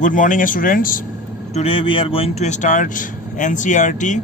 Good morning, students. Today we are going to start NCERT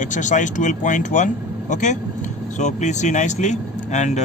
exercise 12.1. Okay, so please see nicely, and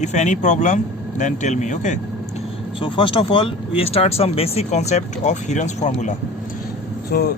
if any problem then tell me. Okay, so first of all we start some basic concept of Heron's formula. So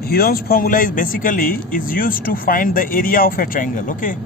Heron's formula is used to find the area of a triangle. Okay,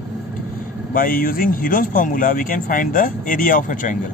by using Heron's formula we can find the area of a triangle.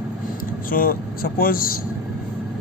So suppose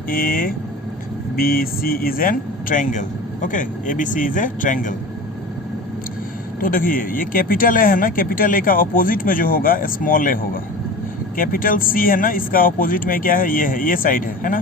ABC is an triangle. Okay, ABC is a triangle. तो देखिए ये capital A है ना, capital A का opposite में जो होगा small ए होगा. कैपिटल सी है ना, इसका अपोजिट में क्या है, ये है, ये साइड है ना,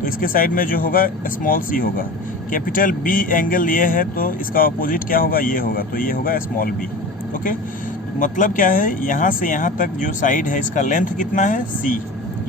तो इसके साइड में जो होगा स्मॉल सी होगा. कैपिटल बी एंगल ये है तो इसका अपोजिट क्या होगा, ये होगा, तो ये होगा स्मॉल बी. ओके, मतलब क्या है, यहाँ से यहाँ तक जो साइड है इसका लेंथ कितना है, सी.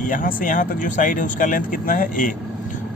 यहाँ से यहाँ तक जो साइड है उसका लेंथ कितना है, ए.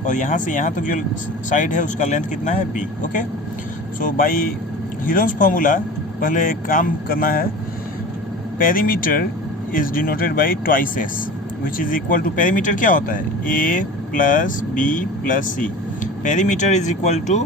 और यहाँ से यहाँ तक जो साइड है उसका लेंथ कितना है, B. Okay, so by Heron's formula पहले एक काम करना है. Perimeter is denoted by twice S which is equal to, perimeter क्या होता है, A plus B plus C. Perimeter is equal to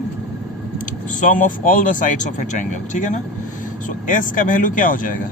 sum of all the sides of a triangle. ठीक है ना. सो एस का वैल्यू क्या हो जाएगा,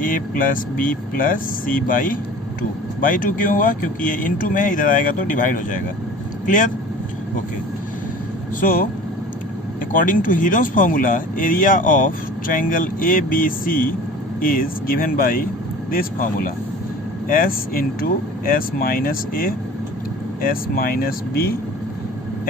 A plus B plus C by two. By two क्यों हुआ, क्योंकि ये इनटू में है, इधर आएगा तो डिवाइड हो जाएगा. Clear. Okay, so according to Heron's formula, area of triangle ABC is given by this formula, S into S minus A, S minus B,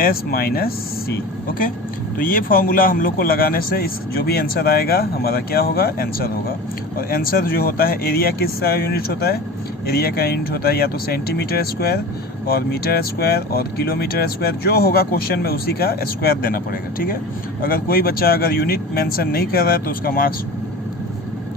S minus C. Okay, तो ये फार्मूला हम लोग को लगाने से इस जो भी आंसर आएगा हमारा क्या होगा, आंसर होगा. और आंसर जो होता है, एरिया किसका यूनिट होता है, एरिया का यूनिट होता है या तो सेंटीमीटर स्क्वायर और मीटर स्क्वायर और किलोमीटर स्क्वायर. जो होगा क्वेश्चन में उसी का स्क्वायर देना पड़ेगा. ठीक है, अगर कोई बच्चा अगर यूनिट मेंशन नहीं कर रहा है तो उसका मार्क्स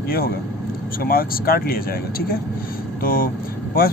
ये होगा, उसका मार्क्स काट लिया जाएगा. ठीक है, तो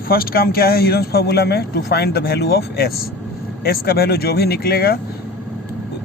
फर्स्ट काम क्या है हीरोन्स फार्मूला में, to find the value of S. S का वैल्यू जो भी निकलेगा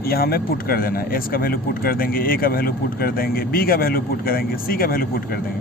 यहाँ में पुट कर देना है. एस का वैल्यू पुट कर देंगे, ए का वैल्यू पुट कर देंगे, बी का वैल्यू पुट करेंगे, सी का वैल्यू पुट कर देंगे.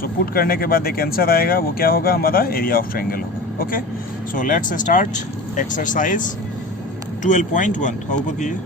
सो पुट करने के बाद एक आंसर आएगा, वो क्या होगा, हमारा एरिया ऑफ ट्रायंगल होगा. Okay, so let's start exercise 12.1. थोड़ा ऊपर कीजिए,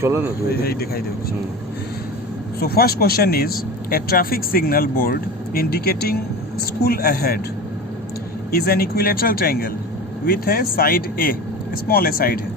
चलो ना, दिखाई देगा. So first question is, A traffic signal board indicating school ahead is an equilateral triangle with a side A, small a side है.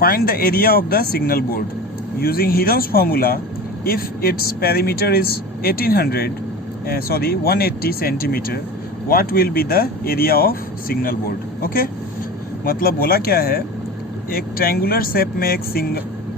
Find the area of the signal board using Heron's formula. If its perimeter is 180 centimeter, what will be the area of signal board? Okay, मतलब बोला क्या है, एक triangular shape में एक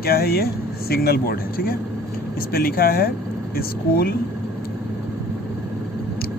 क्या है, ये सिग्नल बोर्ड है. ठीक है, इस पे लिखा है स्कूल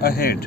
अहेड.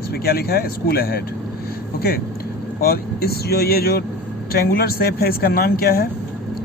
इस पे क्या लिखा है, स्कूल अहेड. ओके, और इस ये जो ट्रायंगुलर शेप है इसका नाम क्या है,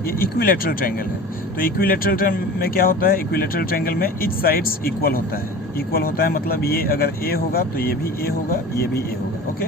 ये इक्विलैटरल ट्रायंगल है. तो इक्विलैटरल में क्या होता है, इक्विलैटरल ट्रायंगल में ईच साइड्स इक्वल होता है. इक्वल होता है मतलब ये अगर ए होगा तो ये भी ए होगा, ये भी ए होगा. ओके,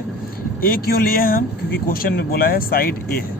ए क्यों लिए हैं हम, क्योंकि क्वेश्चन में बोला है साइड ए है.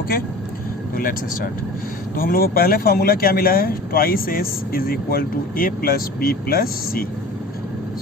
ओके, तो लेट्स स्टार्ट. तो हम लोगों को पहले फार्मूला क्या मिला है, twice S is equal to A plus B plus C.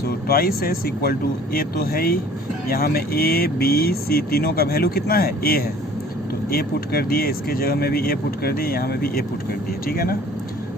So twice S equal to A तो है ही, यहाँ में ए बी सी तीनों का वैल्यू कितना है, ए है, तो ए पुट कर दिए, इसके जगह में भी ए पुट कर दिए, यहाँ में भी ए पुट कर दिए. ठीक है ना.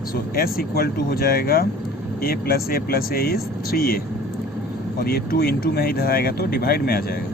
सो एस इक्वल टू हो जाएगा A plus A is 3a, और ये 2 इंटू में ही इधर आएगा तो डिवाइड में आ जाएगा.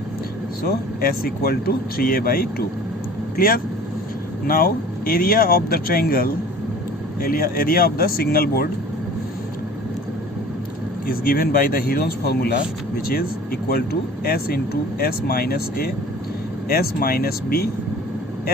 So S equal to 3a/2. Clear. Now area of the triangle, area of the signal board is given by the Heron's formula, which is equal to S into S minus A, S minus B,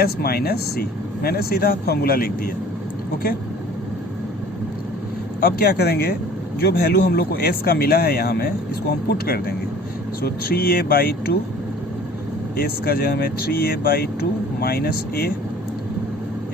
S minus C. मैंने सीधा formula लिख दिया. Okay, अब क्या करेंगे, जो value हम लोग को S का मिला है यहाँ में, इसको हम पुट कर देंगे. सो 3a/2, S का जगह में 3a/2 माइनस A,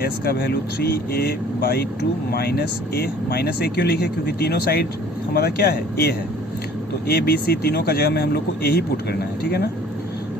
S का वैल्यू 3a/2 माइनस A क्यों लिखे, क्योंकि तीनों साइड हमारा क्या है, ए है, तो ए बी सी तीनों का जगह में हम लोग को ए ही पुट करना है. ठीक है ना.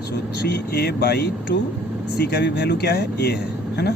सो 3a/2, सी का भी वैल्यू क्या है, ए है ना.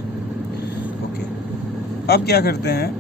ओके, अब क्या करते हैं,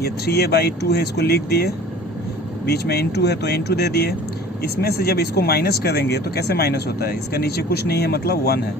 ये 3a/2 है, इसको लिख दिए, बीच में इंटू है तो इंटू दे दिए. इसमें से जब इसको माइनस करेंगे तो कैसे माइनस होता है, इसका नीचे कुछ नहीं है मतलब 1 है,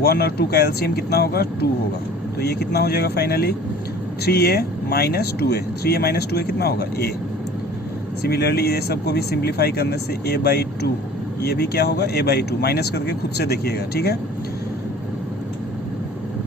1 और 2 का एलसीएम कितना होगा 2 होगा, तो ये कितना हो जाएगा finally 3a minus 2a, 3a minus 2a कितना होगा a। सिमिलरली ये सबको भी सिंप्लीफाई करने से a/2, ये भी क्या होगा a/2, माइनस करके खुद से देखिएगा, ठीक है।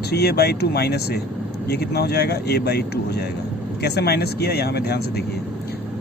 3a/2 माइनस a, ये कितना हो जाएगा a/2 हो जाएगा। कैसे माइनस किया यहाँ में ध्यान से देखिए,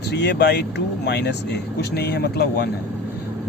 3a/2 माइनस a, कुछ नहीं है मतलब 1 है,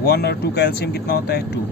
1 और 2 का एलसीएम कितना होता है 2,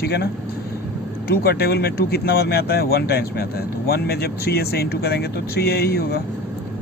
ठीक है ना। 2 का टेबल में 2 कितना बार में आता है 1 टाइम्स में आता है, तो 1 में जब 3a से इंटू करेंगे तो 3a ही होगा,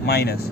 माइनस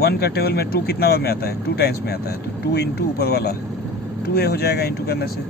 1 का टेबल में 2 कितना बार में आता है 2 टाइम्स में आता है, तो 2 इंटू ऊपर वाला 2a हो जाएगा इंटू करने से।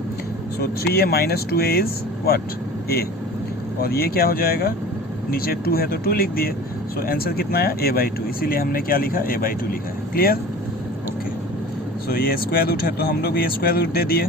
सो 3a minus 2a is what a, और ये क्या हो जाएगा, नीचे 2 है तो 2 लिख दिए। सो आंसर कितना आया a/2, इसीलिए हमने क्या लिखा a/2 लिखा है। Clear, okay. सो ये स्क्वायर रूट है तो हम लोग भी स्क्वायर रूट दे दिए।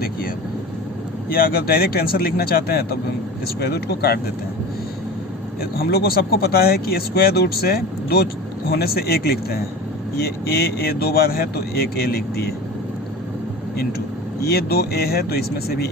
देखिए अब या अगर डायरेक्ट आंसर लिखना चाहते हैं तब हम स्क्वायर रूट को काट देते हैं। हम लोग को सबको पता है कि स्क्वायर रूट से 2 होने से 1 लिखते हैं, ये a 2 बार है तो 1a लिख दिए, इंटू ये 2a है तो इसमें से भी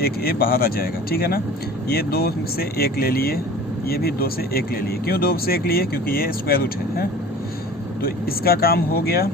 एक a बाहर आ जाएगा, ठीक है ना। ये 2 से 1 ले लिए, ये भी 2 से 1 ले लिए। क्यों 2 से 1 लिए, क्योंकि ये स्क्वायर रूट है। तो इसका काम हो गया,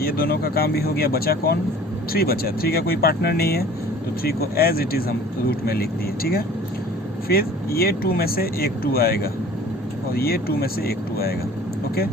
ये दोनों का काम भी हो गया, बचा कौन 3 बचा, 3 का कोई पार्टनर नहीं है तो 3 को एज इट इज़ हम रूट में लिख दिए, ठीक है। फिर ये 2 में से एक 2 आएगा और ये 2 में से एक 2 आएगा, ओके।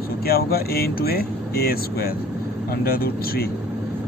सो क्या होगा a into a square under root 3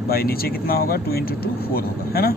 by नीचे कितना होगा 2 इंटू 2 4 होगा, है ना।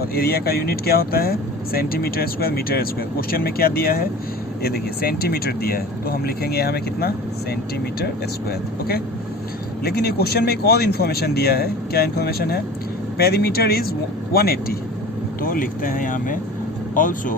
और एरिया का यूनिट क्या होता है centimetre square metre square. Question में क्या दिया है, ये देखिए सेंटीमीटर दिया है तो हम लिखेंगे यहाँ में कितना सेंटीमीटर स्क्वायर, ओके। लेकिन ये क्वेश्चन में एक और इन्फॉर्मेशन दिया है, क्या इन्फॉर्मेशन है, पेरीमीटर इज़ 180, तो लिखते हैं यहाँ में also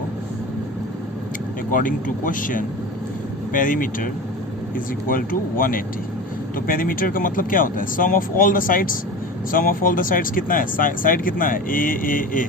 according to question perimeter is equal to 180। तो पेरीमीटर का मतलब क्या होता है sum of all the sides, sum of all the sides कितना है, साइड कितना है a,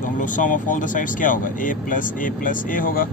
तो हम लोग sum of all the sides क्या होगा a प्लस a होगा,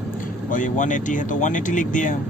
और ये 180 है तो 180 लिख दिए हम।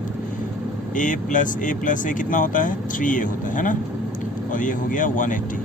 a प्लस a कितना होता है 3a होता है ना, और ये हो गया 180।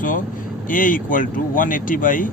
सो a इक्वल टू 180 बाई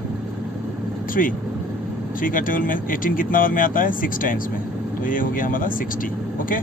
3 का टेबल में 18 कितना बार में आता है 6 टाइम्स में, तो ये हो गया हमारा 60, ओके।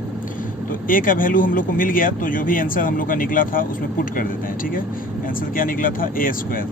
तो a का वैल्यू हम लोग को मिल गया, तो जो भी आंसर हम लोग का निकला था उसमें पुट कर देते हैं, ठीक है। आंसर क्या निकला था a स्क्वायर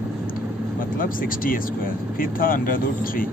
मतलब 60 स्क्वायर, फिर था अंडर रूट 3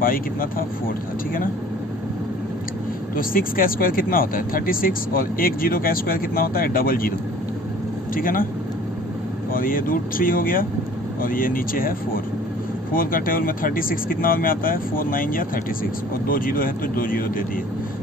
बाई कितना था 4 था, ठीक है ना। तो 6 का स्क्वायर कितना होता है 36, और 1 0 का स्क्वायर कितना होता है 00, ठीक है ना। और ये रूट 3 हो गया, और ये नीचे है 4 का टेबल में 36 कितना बार में आता है 4 9 या 36, और 2 0 है तो 2 0 दे दिए।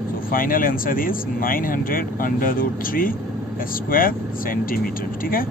So final answer is 900 under root 3 square centimetre, ठीक है।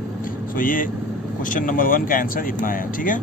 सो ये क्वेश्चन नंबर 1 का आंसर इतना आया, ठीक है।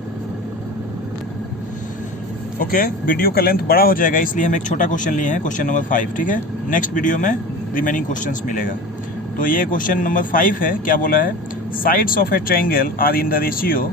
ओके, वीडियो का लेंथ बड़ा हो जाएगा इसलिए हम एक छोटा क्वेश्चन लिए हैं, क्वेश्चन नंबर 5, ठीक है। नेक्स्ट वीडियो में रिमेनिंग क्वेश्चंस मिलेगा। तो ये क्वेश्चन नंबर 5 है, क्या बोला है, sides of a triangle are in the ratio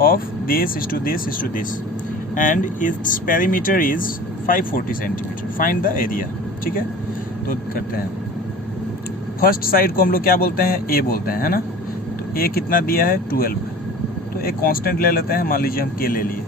of this is to this and its perimeter is 540 centimetre, find the area, ठीक है। तो करते हैं, फर्स्ट साइड को हम लोग क्या बोलते हैं a बोलते हैं, है ना। तो a कितना दिया है 12, तो एक कांस्टेंट ले लेते हैं, मान लीजिए हम k ले लिए।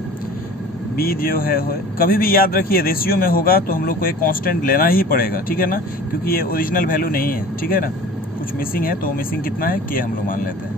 b जो है कभी भी याद रखिए रेशियो में होगा तो हम लोग को एक कांस्टेंट लेना ही पड़ेगा, ठीक है ना, क्योंकि ये ओरिजिनल वैल्यू नहीं है, ठीक है ना। कुछ मिसिंग है तो मिसिंग कितना है k हम लोग मान लेते हैं,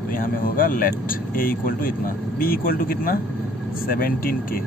तो यहाँ में होगा लेट a इक्वल टू इतना, b इक्वल टू कितना 17k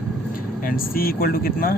and c equal to कितना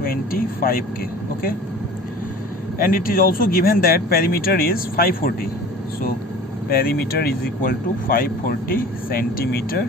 25k, okay. And it is also given that perimeter is 540, so perimeter is equal to 540 centimetre.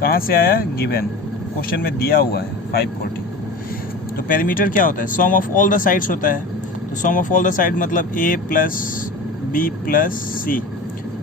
कहाँ से आया, गिवन, क्वेश्चन में दिया हुआ है 540। तो पेरीमीटर क्या होता है, sum of all the sides होता है, तो सम ऑफ ऑल द साइड मतलब a plus b plus c,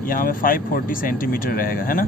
यहाँ में 540 सेंटीमीटर रहेगा, है ना।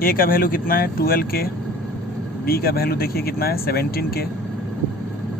a का वैल्यू कितना है 12k, b का वैल्यू देखिए कितना है 17k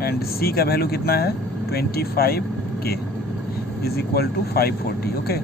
एंड c का वैल्यू कितना है 25k is equal to 540, okay.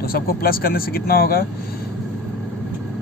तो सबको प्लस करने से कितना होगा,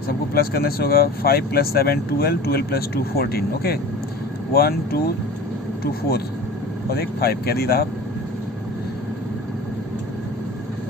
सबको प्लस करने से होगा 5 प्लस 7 12, 12 प्लस 2 14, ओके। 1 2 2 4 और एक 5 कैरी रहा,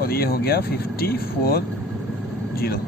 और ये हो गया 54 जीरो।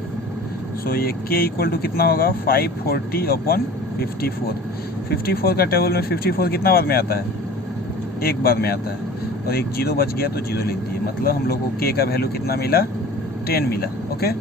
सो ये k इक्वल टू कितना होगा 540 अपॉन 54। 54 का टेबल में 54 कितना बार में आता है, एक बार में आता है, और एक जीरो बच गया तो जीरो लिख दिए। मतलब हम लोग को k का वैल्यू कितना मिला, 10 मिला। ओके,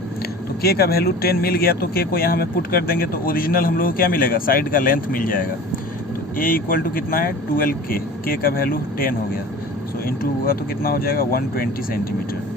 तो k का वैल्यू 10 मिल गया तो k को यहाँ में पुट कर देंगे तो ओरिजिनल हम लोग को क्या मिलेगा, साइड का लेंथ मिल जाएगा। तो a इक्वल टू कितना है 12k, k का वैल्यू 10 हो गया। सो इंटू होगा तो कितना हो जाएगा 120 सेंटीमीटर।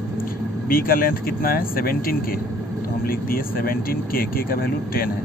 b का लेंथ कितना है 17k, तो हम लिख दिए 17k, k का वैल्यू 10 है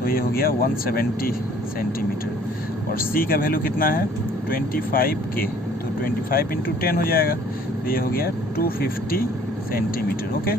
तो ये हो गया 170 सेंटीमीटर। और c का वैल्यू कितना है 25k, तो 25 इंटू 10 हो जाएगा तो ये हो गया 250 सेंटीमीटर। ओके,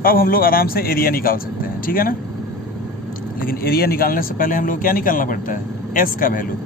अब हम लोग आराम से एरिया निकाल सकते हैं, ठीक है ना। लेकिन एरिया निकालने से पहले हम लोग क्या निकालना पड़ता है, s का value.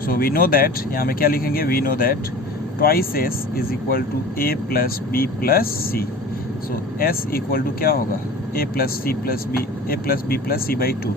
So we know that, यहाँ में क्या लिखेंगे, we know that twice s is equal to a plus B plus C. So s equal to क्या होगा a plus c plus b, a plus B plus C by 2।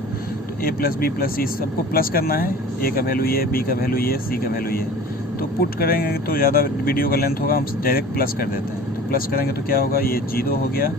तो a plus B plus c सबको plus करना है, a का value ये, b का value ये, c का वैल्यू ये। तो पुट करेंगे तो ज़्यादा वीडियो का लेंथ होगा, हम डायरेक्ट प्लस कर देते हैं। तो प्लस करेंगे तो क्या होगा, ये 0 हो गया,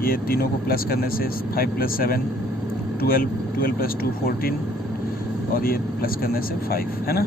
ये तीनों को प्लस करने से 5 प्लस 7 12, 12 प्लस 2 14, और ये प्लस करने से 5, है ना।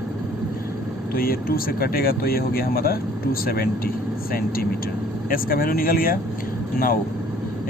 तो ये 2 से कटेगा तो ये हो गया हमारा 270 सेंटीमीटर। एस का वैल्यू निकल गया। Now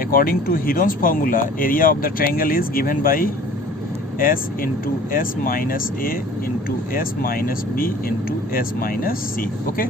according to Heron's formula area of the triangle is given by s into s minus a into s minus b into s minus c. Okay,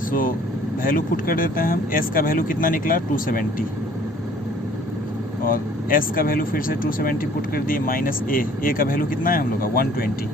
so value put कर देते हैं हम। S का value कितना निकला 270, और S का value फिर से 270 पुट कर दिए, माइनस ए का वैल्यू कितना है हम लोग का 120,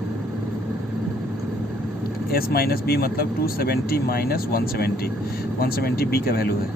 एस माइनस बी मतलब 270 माइनस 170, 170 बी का वैल्यू है।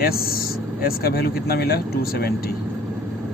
एस का वैल्यू कितना मिला 270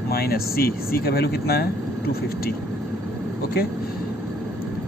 माइनस सी का वैल्यू कितना है 250। ओके,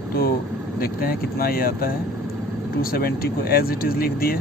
तो देखते हैं कितना ये आता है। 270 को एज इट इज़ लिख दिए,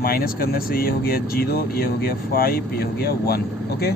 माइनस करने से ये हो गया 0, ये हो गया 5, ये हो गया 1। ओके,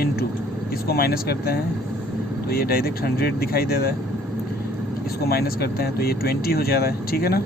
इनटू इसको माइनस करते हैं तो ये डायरेक्ट 100 दिखाई दे रहा है, इसको माइनस करते हैं तो ये 20 हो जा रहा है, ठीक है ना।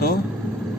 तो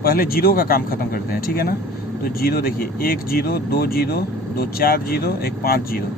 पहले जीरो का काम ख़त्म करते हैं, ठीक है ना। तो जीरो देखिए, 1 0 2 0 2 4 0 1 5 0।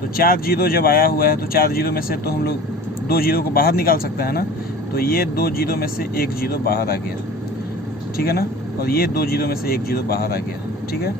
तो 4 0 जब आया हुआ है तो 4 0 में से तो हम लोग 2 0 को बाहर निकाल सकते हैं ना। तो ये 2 0 में से 1 0 बाहर आ गया, ठीक है ना। और ये 2 0 में से 1 0 बाहर आ गया, ठीक है।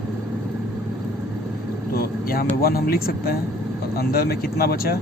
तो यहाँ में 1 हम लिख सकते हैं, और अंदर में कितना बचा,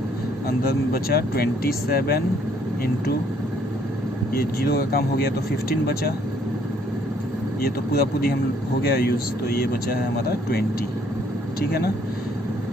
अंदर में बचा 27 इंटू ये 0 का काम हो गया तो 15 बचा, ये तो पूरा पूरी हम हो गया यूज़, तो ये बचा है हमारा 20, ठीक है ना।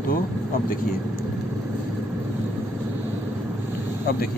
तो अब देखिए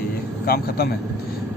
ये काम ख़त्म है।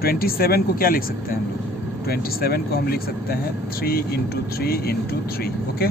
27 को क्या लिख सकते हैं हम लोग, 27 को हम लिख सकते हैं 3 इंटू 3 इंटू 3। ओके,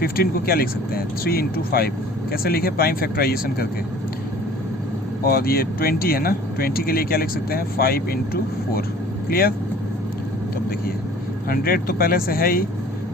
15 को क्या लिख सकते हैं 3 इंटू 5, कैसे लिखे, प्राइम फैक्टराइजेशन करके। और ये 20 है ना, 20 के लिए क्या लिख सकते हैं 5 इंटू 4। क्लियर। तब देखिए 100 तो पहले से है ही,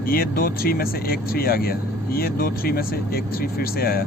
ये 2 3 में से एक 3 आ गया, ये 2 3 में से एक 3 फिर से आया,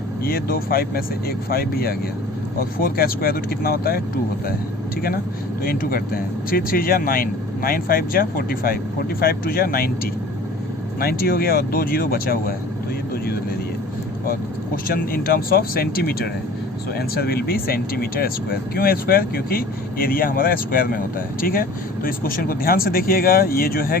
ये 2 5 में से एक 5 भी आ गया, और 4 का स्क्वायर रूट कितना होता है 2 होता है, ठीक है ना। तो इंटू करते हैं, 3 3 जा 9, 9 5 जा 45, 45 2 जा 90 हो गया, और 2 0 बचा हुआ है तो ये 2 0 ले लिए। और question in terms of centimeter है, so answer will be centimeter square. क्यों स्क्वायर, क्योंकि एरिया हमारा स्क्वायर में होता है, ठीक है। तो इस क्वेश्चन को ध्यान से देखिएगा, ये जो है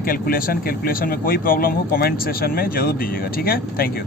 कैलकुलेशन में कोई प्रॉब्लम हो कमेंट सेशन में जरूर दीजिएगा, ठीक है। Thank you.